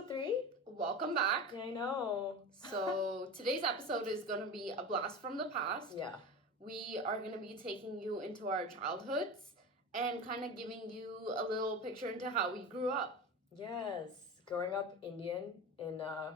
episode 3? Welcome back. I know. So today's episode is going to be a blast from the past. Yeah. We are going to be taking you into our childhoods and kind of giving you a little picture into how we grew up. Yes. Growing up Indian in a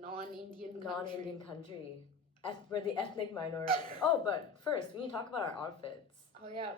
non-Indian country. We're the ethnic minority. Oh, but first, we need to talk about our outfits. Oh, yeah.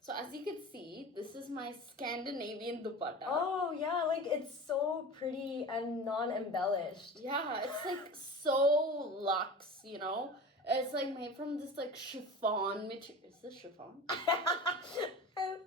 So as you can see, this is my Scandinavian dupatta. Oh, yeah, like it's so pretty and non-embellished. Yeah, it's like so luxe, you know? It's like made from this like chiffon material. Is this chiffon? Cotton?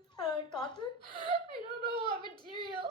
I don't know what material.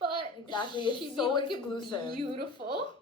But exactly, it's so exclusive. Beautiful.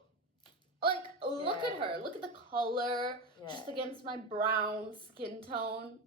Like, look at her. Look at the color. Yeah. Just against my brown skin tone.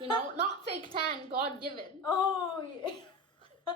You know, not fake tan, God given. Oh, yeah.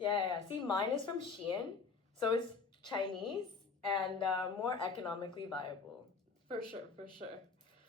yeah. See, mine is from Shein, so it's Chinese and more economically viable. For sure.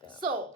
Yeah. So,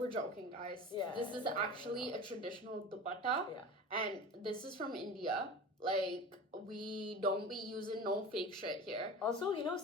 we're joking, guys. Yeah. This is actually a traditional dupatta. Yeah. And this is from India. Like, we don't be using no fake shit here. Also, you know,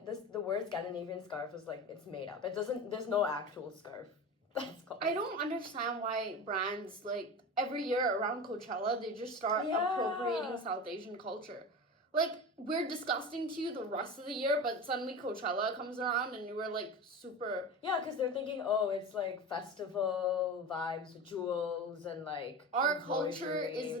the word Scandinavian scarf is like, it's made up. There's no actual scarf. That's called. I don't understand why brands, like, every year around Coachella, they just start appropriating South Asian culture. Like, we're disgusting to you the rest of the year, but suddenly Coachella comes around and you were, like, super... Yeah, because they're thinking, oh, it's, like, festival vibes with jewels and, like... Our culture is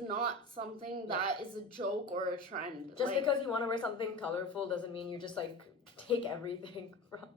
not something that is a joke or a trend. Just because you want to wear something colorful doesn't mean you just, like, take everything from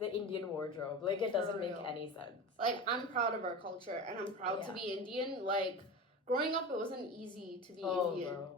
the Indian wardrobe. Like, it doesn't make any sense. Like, I'm proud of our culture, and I'm proud to be Indian. Like, growing up, it wasn't easy to be Indian. Bro.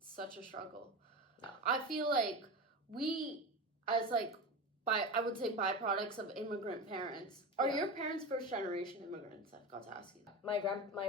Such a struggle. No. I feel like we, as like, I would say byproducts of immigrant parents. Are your parents first generation immigrants? I've got to ask you. My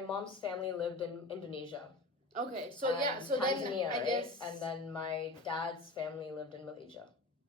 mom's family lived in Indonesia. Okay, so so Tanzania, then I guess. And then my dad's family lived in Malaysia.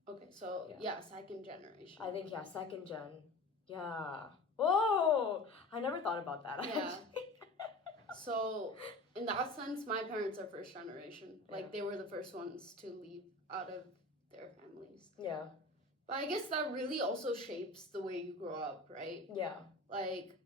Okay, so second generation. I think second gen. Yeah. Whoa! I never thought about that. Yeah. So, in that sense, my parents are first generation. Like, they were the first ones to leave out of their families. Yeah. But I guess that really also shapes the way you grow up, right? Yeah. Like,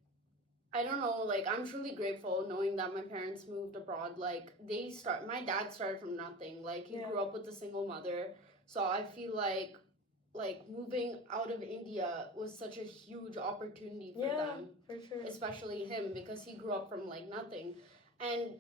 I don't know, like, I'm truly grateful knowing that my parents moved abroad. Like, my dad started from nothing. Like, he grew up with a single mother. So I feel like moving out of India was such a huge opportunity for them. For sure. Especially him, because he grew up from like nothing. And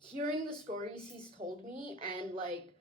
hearing the stories he's told me and like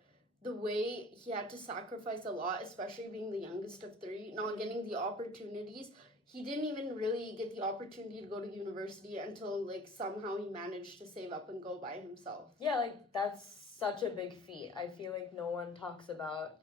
the way he had to sacrifice a lot, especially being the youngest of 3, not getting the opportunities. He didn't even really get the opportunity to go to university until like somehow he managed to save up and go by himself. Yeah, like that's such a big feat. I feel like no one talks about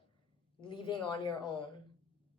leaving on your own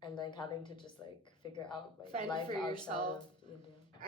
and like having to just like figure out like fend life for yourself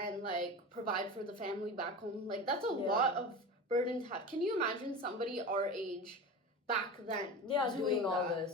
and like provide for the family back home. Like that's a lot of burden to have. Can you imagine somebody our age back then doing all this?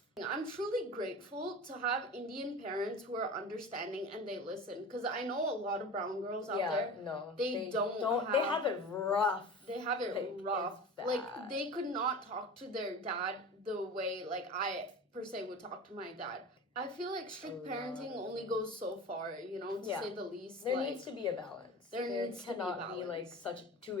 I'm truly grateful to have Indian parents who are understanding and they listen, because I know a lot of brown girls out there. No, they have it rough. They have it rough. Like they could not talk to their dad the way like I per se would talk to my dad. I feel like strict parenting only goes so far, you know, to say the least. There needs to be a balance. There cannot be like such 2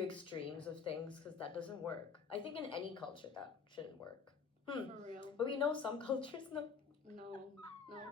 extremes of things, because that doesn't work. I think in any culture that shouldn't work. For real. But we know some cultures, no. No,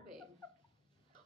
babe.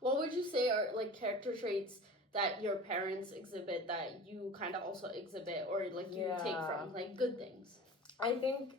What would you say are like character traits that your parents exhibit that you kind of also exhibit, or like you take from, like good things? I think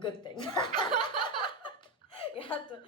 good things. You have to,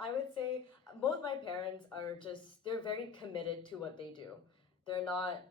I would say both my parents are they're very committed to what they do. They're not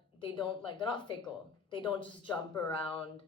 fickle. They don't just jump around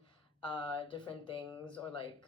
different things, or like,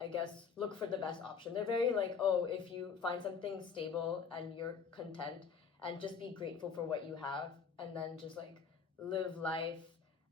I guess, look for the best option. They're very like, oh, if you find something stable and you're content, and just be grateful for what you have, and then just like live life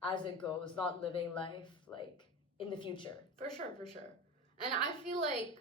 as it goes, not living life like in the future. For sure. And I feel like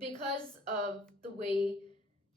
because of the way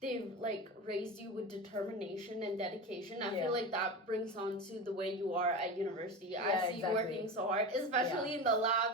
they like raised you with determination and dedication. I Yeah. feel like that brings on to the way you are at university. Yeah, I see you exactly. working so hard, especially in the lab.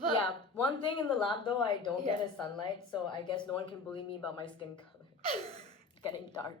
But yeah, one thing in the lab though, I don't Yeah. get is sunlight, so I guess no one can bully me about my skin color. Getting darker.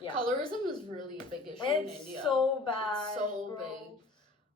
Yeah. colorism is really a big issue in It's India. so bad. It's so bro. big.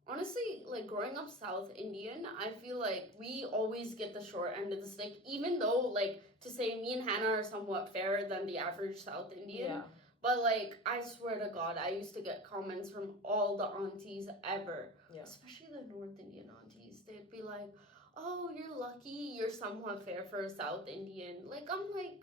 Honestly, like growing up South Indian, I feel like we always get the short end of the stick, even though, like, to say me and Hannah are somewhat fairer than the average South Indian. Yeah. But, like, I swear to God, I used to get comments from all the aunties ever. Yeah. Especially the North Indian aunties. They'd be like, oh, you're lucky you're somewhat fair for a South Indian. Like, I'm like,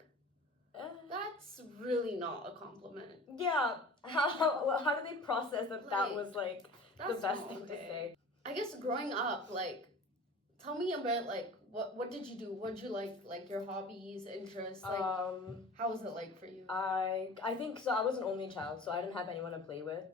that's really not a compliment. Yeah. How do they process that that Like, was like That's the best not thing to okay. say? I guess growing up, like, tell me about like what did you do? What did you like your hobbies, interests? Like, how was it like for you? I think so. I was an only child, so I didn't have anyone to play with,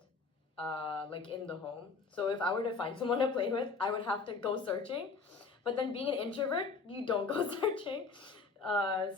like in the home. So if I were to find someone to play with, I would have to go searching. But then being an introvert, you don't go searching.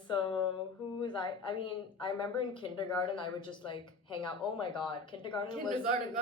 So who was I? I mean, I remember in kindergarten, I would just like hang out. Oh my God, kindergarten. Kindergarten.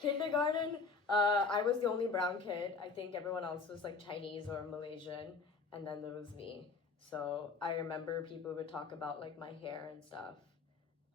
Kindergarten. I was the only brown kid. I think everyone else was like Chinese or Malaysian, and then there was me. So I remember people would talk about like my hair and stuff.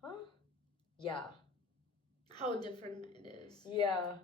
Huh? Yeah. How different it is. Yeah.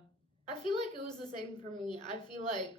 I feel like it was the same for me. I feel like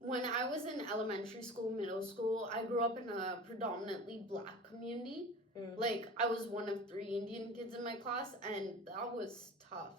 when I was in elementary school, middle school, I grew up in a predominantly black community. Like, I was one of 3 Indian kids in my class, and that was tough.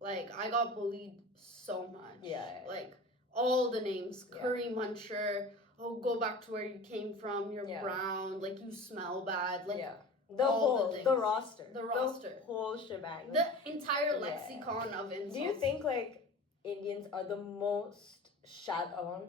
Like, I got bullied so much. Yeah. Like, all the names. Yeah. Curry muncher. Oh, go back to where you came from. You're Yeah. brown. Like, you smell bad. Like, yeah. the roster. The roster. The whole shebang. The entire Yeah. lexicon of insults. Do you think like Indians are the most shat on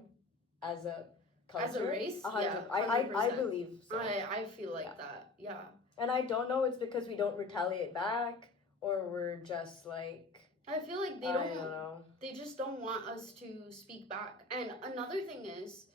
as a culture? As a race? 100%. Yeah, I 100%. believe so. I feel like Yeah. that. Yeah. And I don't know it's because we don't retaliate back or we're just like I feel like I don't know. They just don't want us to speak back. And another thing is,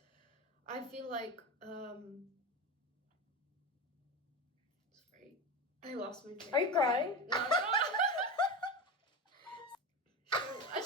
I feel like sorry, I lost my train. Are you crying? No.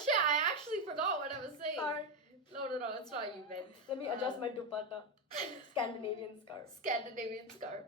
Shit, I actually forgot what I was saying. Sorry. No, it's not you, man. Let me adjust my dupatta. Scandinavian scarf. Scandinavian Scarf.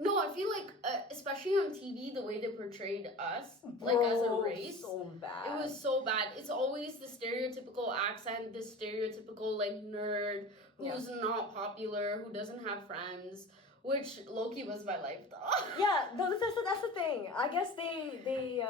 No, I feel like, especially on TV, the way they portrayed us, like as a race, so bad. it was so bad. It's always the stereotypical accent, the stereotypical like nerd who's not popular, who doesn't have friends, which Loki was my life though. Yeah, no, that's the thing. I guess they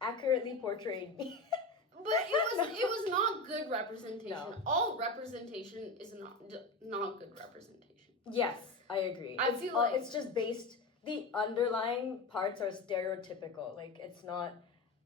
accurately portrayed me. But it was not good representation. No. All representation is not good representation. Yes, I agree. I feel like it's just based. The underlying parts are stereotypical. Like it's not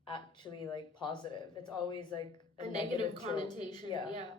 actually like positive. It's always like a negative trope. connotation. Yeah.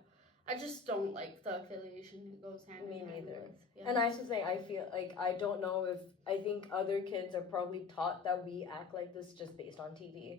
I just don't like the affiliation that goes hand in hand. Me neither. With, yeah. And I was just saying, I feel like I don't know if I think other kids are probably taught that we act like this just based on TV.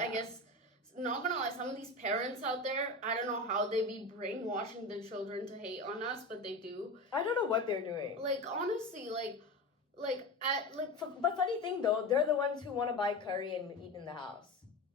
I guess. Not gonna lie, some of these parents out there, I don't know how they be brainwashing their children to hate on us, but they do. I don't know what they're doing. Like honestly, But funny thing though, they're the ones who want to buy curry and eat in the house.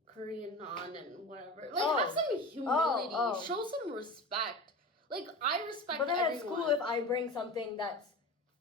Korean naan and whatever. Like have some humility. Show some respect. Like I respect But then everyone. at school, if I bring something that's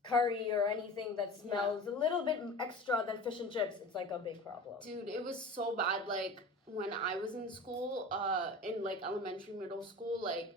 curry or anything that smells a little bit extra than fish and chips, it's like a big problem. Dude, it was so bad. Like when I was in school, in like elementary, middle school, like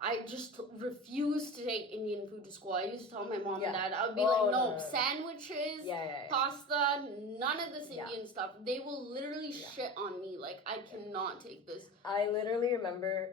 I just refused to take Indian food to school. I used to tell my mom and dad, I would be no, sandwiches, pasta, none of this Indian stuff. They will literally shit on me. Like I cannot take this. I literally remember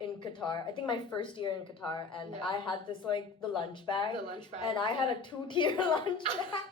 in Qatar, I think my first year in Qatar, and I had this like the lunch bag. And I had a 2-tier lunch bag.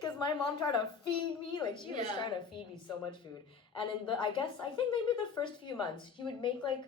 Because my mom tried to feed me, like she was trying to feed me so much food. And in I think maybe the first few months, she would make like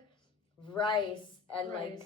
rice and like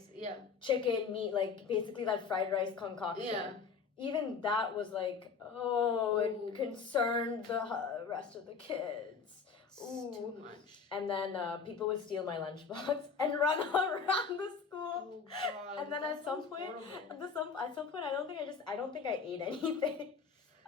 chicken meat, like basically that fried rice concoction. Yeah. Even that was like, it concerned the rest of the kids. It's too much. And then people would steal my lunchbox and run around the school. Oh god. And then at some point, I don't think I ate anything.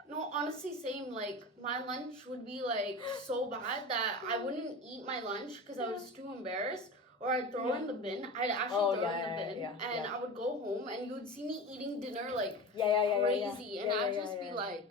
No, honestly, same. Like, my lunch would be, like, so bad that I wouldn't eat my lunch because I was too embarrassed. Or I'd throw in the bin. I'd actually throw in the bin. And I would go home and you would see me eating dinner, like, crazy. And I'd just be like...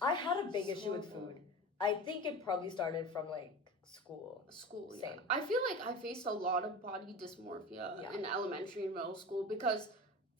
I had a big issue with food. I think it probably started from, like, school. Yeah. I feel like I faced a lot of body dysmorphia in elementary and middle school because...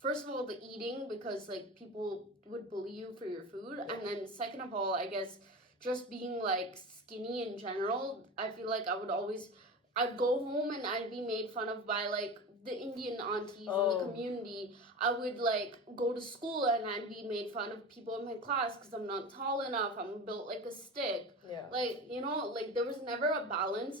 First of all, the eating, because, like, people would bully you for your food. And then second of all, I guess, just being, like, skinny in general, I feel like I'd go home and I'd be made fun of by, like, the Indian aunties in the community. I would, like, go to school and I'd be made fun of people in my class because I'm not tall enough. I'm built like a stick. Yeah. Like, you know, like, there was never a balance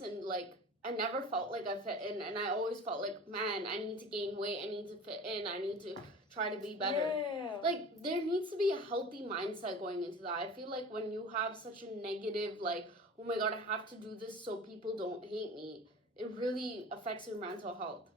and, like, I never felt like I fit in, and I always felt like, man, I need to gain weight, I need to fit in, I need to try to be better. Yeah. Like, there needs to be a healthy mindset going into that. I feel like when you have such a negative, like, oh my god, I have to do this so people don't hate me, it really affects your mental health.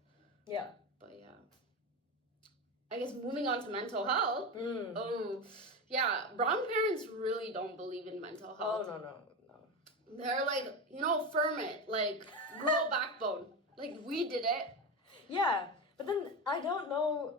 Yeah. But yeah. I guess moving on to mental health. Oh, yeah, brown parents really don't believe in mental health. Oh, no. They're like, you know, firm it, like, grow a backbone. Like, we did it. Yeah, but then I don't know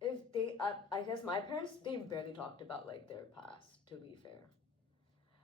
if they, I guess my parents, they barely talked about, like, their past, to be fair.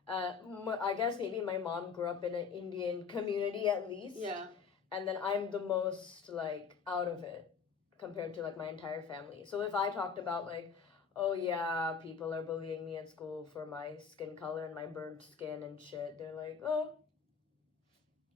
I guess maybe my mom grew up in an Indian community at least. Yeah. And then I'm the most, like, out of it compared to, like, my entire family. So if I talked about, like, oh yeah, people are bullying me at school for my skin color and my burnt skin and shit, they're like, oh.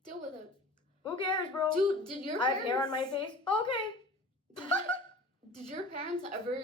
Deal with it. Who cares, bro? Dude, did your parents... I have hair on my face? Okay. Did your parents ever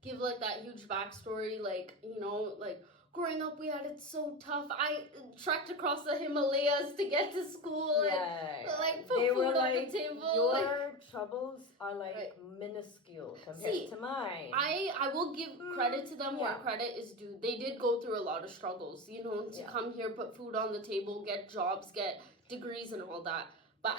give, like, that huge backstory, like, you know, like, growing up we had it so tough. I trekked across the Himalayas to get to school. Yeah. Like, put food on the table. Your troubles are, like, minuscule compared to mine. I will give credit to them where credit is due. They did go through a lot of struggles, you know, to come here, put food on the table, get jobs, get degrees and all that. But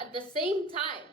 at the same time,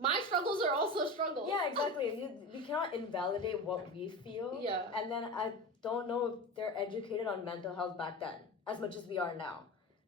my struggles are also struggles. Yeah, exactly. We cannot invalidate what we feel. Yeah. And then I don't know if they're educated on mental health back then as much as we are now.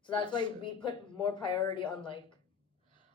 So that's why we put more priority on, like,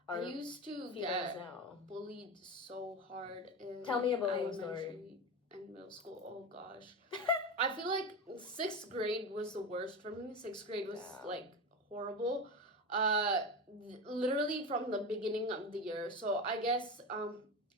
our I used to get bullied so hard in Tell me a bullying story. And middle school. Oh gosh. I feel like 6th grade was the worst for me. 6th grade was like horrible. Literally from the beginning of the year. So I guess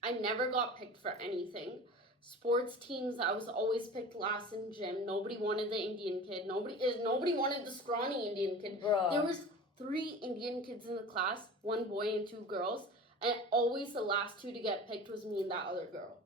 I never got picked for anything. Sports teams, I was always picked last in gym. Nobody wanted the Indian kid. Nobody wanted the scrawny Indian kid. Bruh. There was 3 Indian kids in the class, 1 boy and 2 girls, and always the last 2 to get picked was me and that other girl.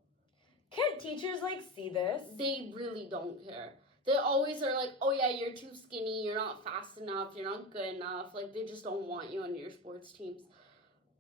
Can't teachers, like, see this? They really don't care. They always are like, oh yeah, you're too skinny, you're not fast enough, you're not good enough. Like, they just don't want you on your sports teams.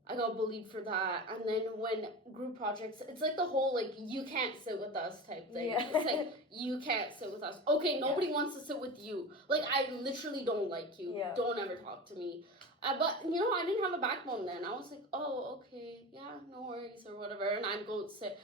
I got bullied for that. And then when group projects, it's like the whole, like, you can't sit with us type thing. Yeah. It's like, you can't sit with us. Okay, nobody wants to sit with you. Like, I literally don't like you. Yeah. Don't ever talk to me. But, you know, I didn't have a backbone then. I was like, oh, okay, yeah, no worries or whatever. And I'd go sit.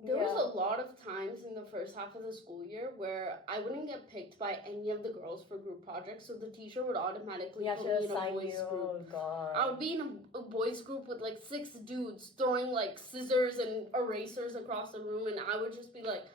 There was a lot of times in the first half of the school year where I wouldn't get picked by any of the girls for group projects, so the teacher would automatically put me in a boys group. Oh, God. I would be in a boys group with, like, 6 dudes throwing, like, scissors and erasers across the room, and I would just be like,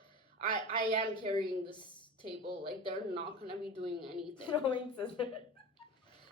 I am carrying this table. Like, they're not going to be doing anything. Throwing scissors.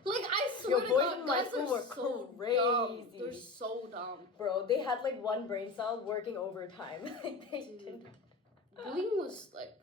Like, I swear to God, guys are so crazy. Dumb. They're so dumb. Bro, they had, like, 1 brain cell working overtime. Like, they didn't. Bullying was, like,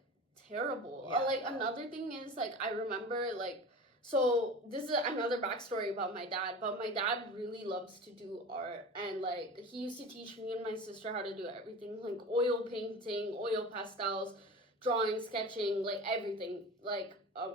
terrible. Yeah. Like, another thing is, like, I remember, like, so this is another backstory about my dad, but my dad really loves to do art, and, like, he used to teach me and my sister how to do everything, like, oil painting, oil pastels, drawing, sketching, like, everything. Like,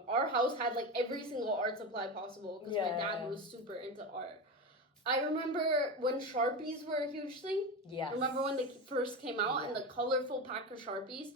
our house had, like, every single art supply possible because my dad was super into art. I remember when Sharpies were a huge thing. Yeah. Remember when they first came out and the colorful pack of Sharpies?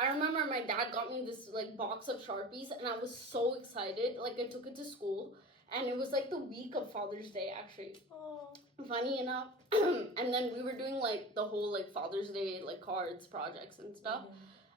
I remember my dad got me this, like, box of Sharpies and I was so excited. Like, I took it to school and it was like the week of Father's Day, actually. Oh. Funny enough. And then we were doing like the whole like Father's Day like cards projects and stuff.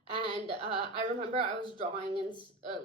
And I remember I was drawing and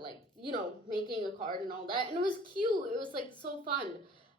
like, you know, making a card and all that, and it was cute. It was like so fun.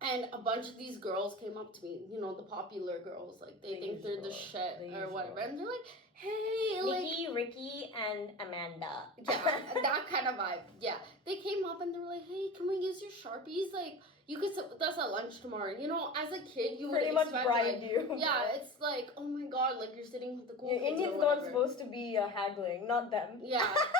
And a bunch of these girls came up to me, you know, the popular girls, like they think they're the shit or whatever, and they're like, hey, Nicki, Ricky, and Amanda. Yeah, that kind of vibe. Yeah, they came up and they were like, hey, can we use your Sharpies? Like, you could sit with us at lunch tomorrow. You know, as a kid, you pretty would much expect, bribe like, you. Yeah, it's like, oh my god, like you're sitting with the cool kids. Indians aren't supposed to be haggling, not them. Yeah.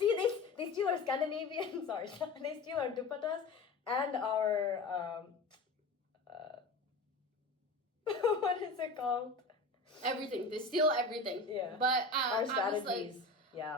See, they steal our Scandinavian, sorry, they steal our dupattas and our, what is it called? Everything. They steal everything. Yeah. But our strategies. I was like, yeah.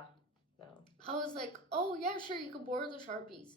No. I was like, oh yeah, sure, you could borrow the Sharpies.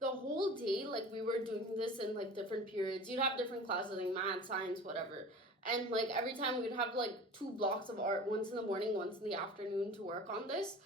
The whole day, like, we were doing this in like different periods. You'd have different classes, like math, science, whatever. And like every time we'd have like 2 blocks of art, once in the morning, once in the afternoon, to work on this.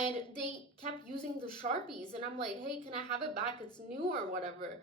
And they kept using the Sharpies, and I'm like, hey, can I have it back? It's new or whatever.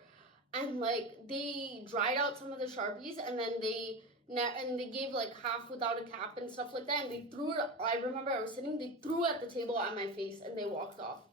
And like they dried out some of the Sharpies, and then they gave like half without a cap and stuff like that, and they threw it. I remember I was sitting, they threw at the table at my face, and they walked off.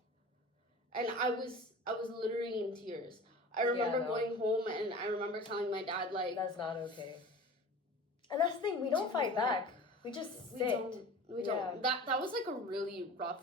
And I was literally in tears. I remember going home, and I remember telling my dad, like, that's not okay. And that's the thing, we don't fight back. We just sit. We don't. That was like a really rough.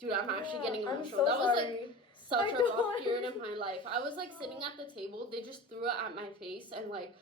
Dude, I'm actually getting emotional. So that was sorry. like such a rough period in my life. I was like sitting at the table, they just threw it at my face, and like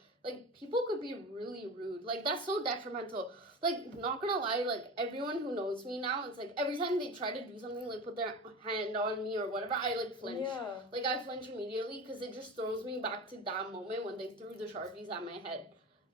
people could be really rude. Like, that's so detrimental. Like, not gonna lie, like everyone who knows me now, it's like every time they try to do something, like put their hand on me or whatever, I like flinch. Yeah. Like, I flinch immediately because it just throws me back to that moment when they threw the Sharpies at my head.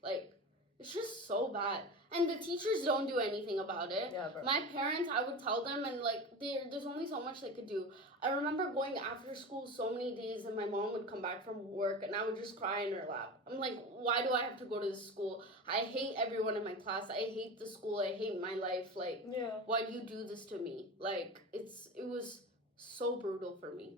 Like, it's just so bad. And the teachers don't do anything about it. Yeah, bro. My parents, I would tell them, and like there's only so much they could do. I remember going after school so many days, and my mom would come back from work, and I would just cry in her lap. I'm like, why do I have to go to this school? I hate everyone in my class. I hate the school. I hate my life. Like, why do you do this to me? Like, it was so brutal for me.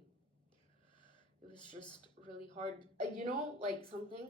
It was just really hard. You know, like something.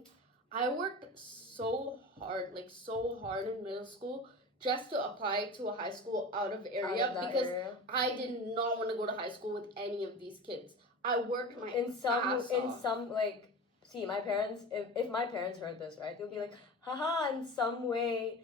I worked so hard in middle school just to apply to a high school out of area because I did not want to go to high school with any of these kids. I worked my ass off. Like, see, my parents, if my parents heard this, right, they'll be like, haha, in some way,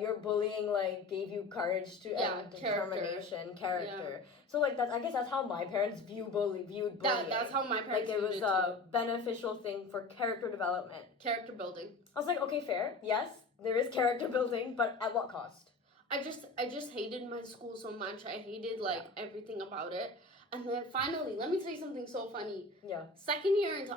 your bullying, like, gave you courage to determination, character. Yeah. So, like, I guess that's how my parents viewed bullying. That's how my parents viewed it. Like, it was a beneficial thing for character development. Character building. I was like, okay, fair. Yes, there is character building, but at what cost? I just hated my school so much. I hated, like, everything about it. And then finally, let me tell you something so funny. Yeah. Second year into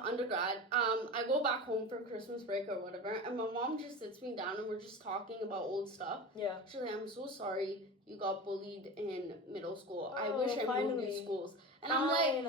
undergrad, I go back home for Christmas break or whatever, and my mom just sits me down and we're just talking about old stuff. Yeah. She's like, I'm so sorry you got bullied in middle school. I wish I moved new schools. And I'm like,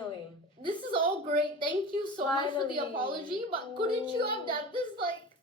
this is all great. Thank you so much for the apology, but couldn't you have done this, like,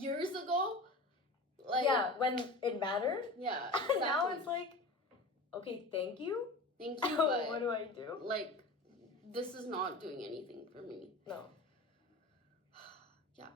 years ago? Like, yeah, when it mattered. Yeah, exactly. Now it's like, okay, thank you. Thank you, but what do I do? Like, this is not doing anything for me. No. Yeah.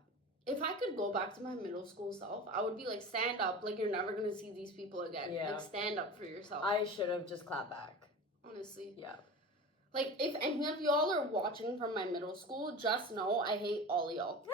If I could go back to my middle school self, I would be like, stand up, like you're never gonna see these people again. Yeah. Like, stand up for yourself. I should have just clapped back. Honestly. Yeah. Like, if any of y'all are watching from my middle school, just know I hate all y'all.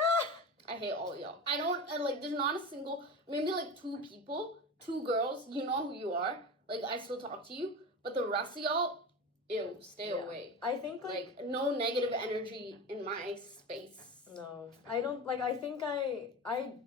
I hate all y'all. I don't, like, there's not a single, maybe like 2 people, 2 girls, you know who you are. Like, I still talk to you. But the rest of y'all, ew, stay away. I think, like, no negative energy in my space. No. I don't, like, I think I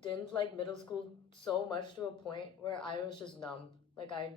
didn't like middle school so much to a point where I was just numb. Like, I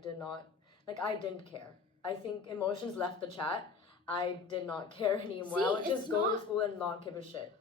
didn't care. I think emotions left the chat. I did not care anymore. See, I would just go to school and not give a shit.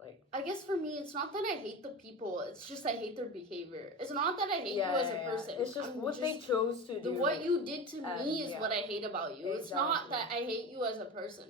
Like, I guess for me, it's not that I hate the people. It's just I hate their behavior. It's not that I hate you as a person. It's just what they chose to do. What you did to me is what I hate about you. Exactly. It's not that I hate you as a person.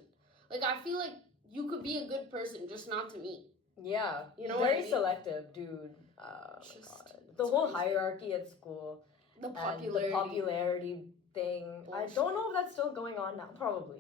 Like, I feel like you could be a good person, just not to me. Yeah. You know very what I mean? selective, dude. Oh my god. The whole hierarchy at school. The popularity. And the popularity thing. Bullshit. I don't know if that's still going on now. Probably.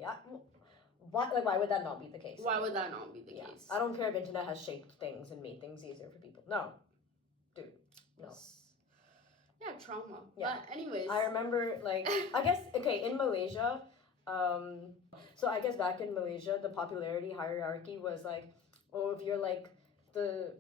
why would that not be the case? Why would that not be the case? I don't care if internet has shaped things and made things easier for people. No. Dude, no. Yeah, trauma. Yeah. But anyways. I remember, like, I guess, okay, in Malaysia, so I guess back in Malaysia, the popularity hierarchy was like, oh, if you're like the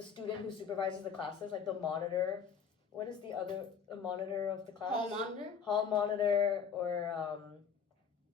student who supervises the classes, like the monitor, what is the monitor of the class? Hall monitor? Hall monitor, or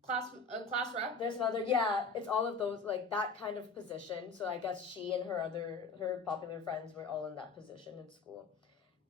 class rep? there's another, it's all of those, like that kind of position. So I guess she and her popular friends were all in that position in school.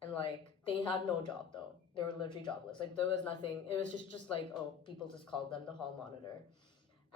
And like they had no job though. They were literally jobless. Like there was nothing. It was just like, oh, people just called them the hall monitor.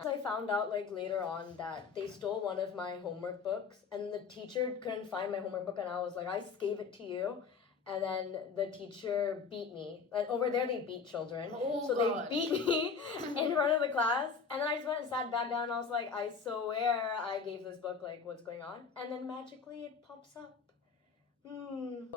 And I found out like later on that they stole one of my homework books, and the teacher couldn't find my homework book, and I was like, I gave it to you. And then the teacher beat me. Like over there, they beat children. Oh, so God. they beat me in front of the class. And then I just went and sat back down, and I was like, I swear I gave this book, like, what's going on? And then magically it pops up.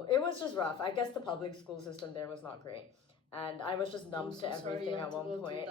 It was just rough. I guess the public school system there was not great. And I was just numb to everything at one point.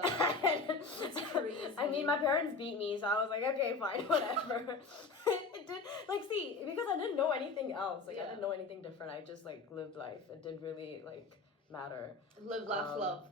I mean, my parents beat me, so I was like, okay, fine, whatever. It did, like, see, because I didn't know anything else. Like, I didn't know anything different. I just, like, lived life. It didn't really, like, matter. Live, laugh, love.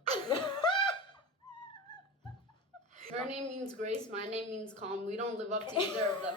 Her name means Grace, my name means Calm. We don't live up to either of them.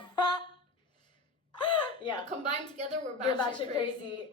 Yeah. Combined together, we're BatShtCrazy. Crazy.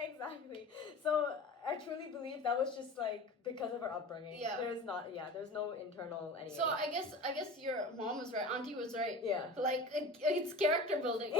Exactly. So I truly believe that was just like because of our upbringing. Yeah. There's no internal anything. So I guess your mom was right. Auntie was right. Yeah. Like it's character building.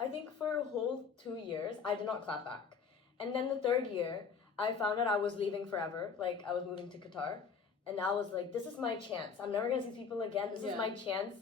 I think for a whole 2 years I did not clap back, and then the third year I found out I was leaving forever. Like I was moving to Qatar, and I was like, this is my chance. I'm never gonna see people again. This is my chance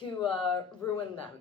to ruin them.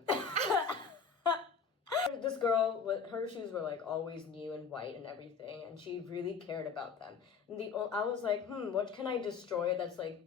This girl, her shoes were like always new and white and everything, and she really cared about them. And I was like, what can I destroy that's like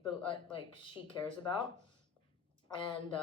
she cares about? And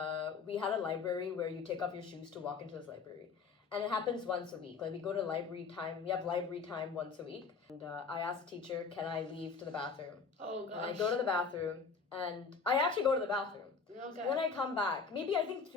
we had a library where you take off your shoes to walk into this library, and it happens once a week. Like we go to library time. We have library time once a week, and I asked the teacher, can I leave to the bathroom? Oh gosh. And I go to the bathroom, and I actually go to the bathroom. Okay. When I come back, maybe I think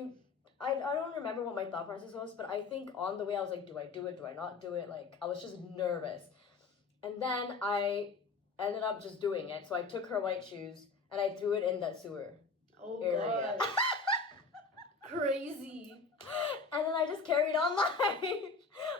I don't remember what my thought process was, but I think on the way I was like, do I do it? Do I not do it? Like, I was just nervous. And then I ended up just doing it. So I took her white shoes and I threw it in that sewer. Oh, area. God. Crazy. And then I just carried on life.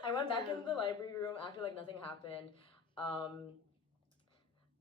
I went back into the library room, acted like nothing happened.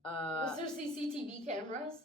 Was there CCTV cameras?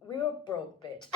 We were broke, bitch.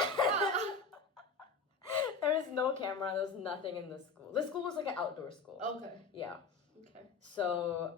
There was no camera. There was nothing in the school. The school was like an outdoor school. Okay. Yeah. Okay. So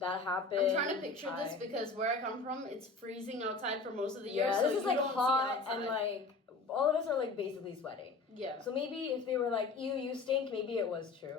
that happened. I'm trying to picture this because where I come from, it's freezing outside for most of the year. Yeah, so this is like hot and like all of us are like basically sweating. Yeah. So maybe if they were like, ew, you stink, maybe it was true.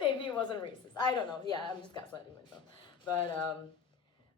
Maybe it wasn't racist. I don't know. Yeah, I'm just gaslighting myself. But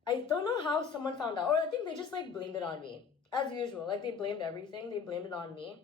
I don't know how someone found out. Or I think they just like blamed it on me. As usual. Like they blamed everything. They blamed it on me.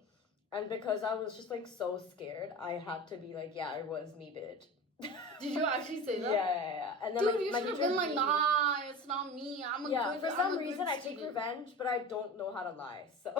And because I was just like so scared, I had to be like, yeah, it was me, bitch. Did you actually say that? Yeah. And then dude, you should have been like, nah, it's not me. I'm a good for some reason I take revenge, but I don't know how to lie. So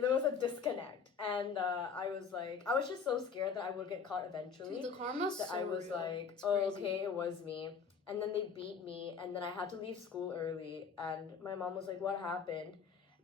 there was a disconnect. And I was just so scared that I would get caught eventually. Dude, the karma's that so I was real. like, it's oh, crazy. okay, it was me. And then they beat me, and then I had to leave school early. And my mom was like, what happened?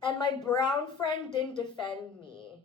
And my brown friend didn't defend me.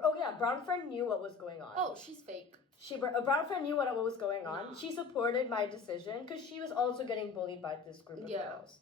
Oh yeah, brown friend knew what was going on. Oh, she's fake. A brown friend knew what was going on. Nah. She supported my decision because she was also getting bullied by this group of girls.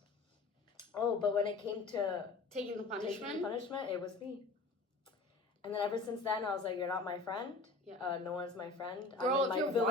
Oh, but when it came to taking the punishment, it was me. And then ever since then, I was like, you're not my friend. Yeah. No one's my friend. Girl, I'm in if my you're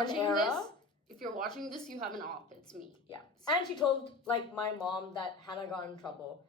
watching era. this, you have an op. It's me. Yeah. And she told like my mom that Hannah got in trouble.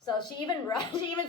So she even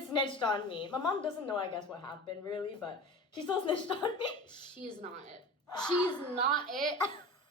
snitched on me. My mom doesn't know, I guess, what happened really, but she still snitched on me. She is not it. She's not it.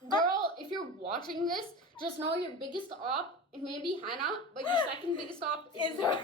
Girl, if you're watching this, just know your biggest op, it may be Hannah, but your second biggest op is her.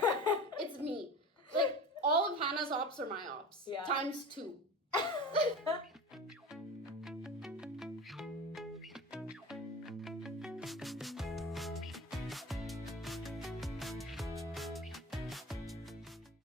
It's me. Like, all of Hannah's ops are my ops. Yeah. Times 2.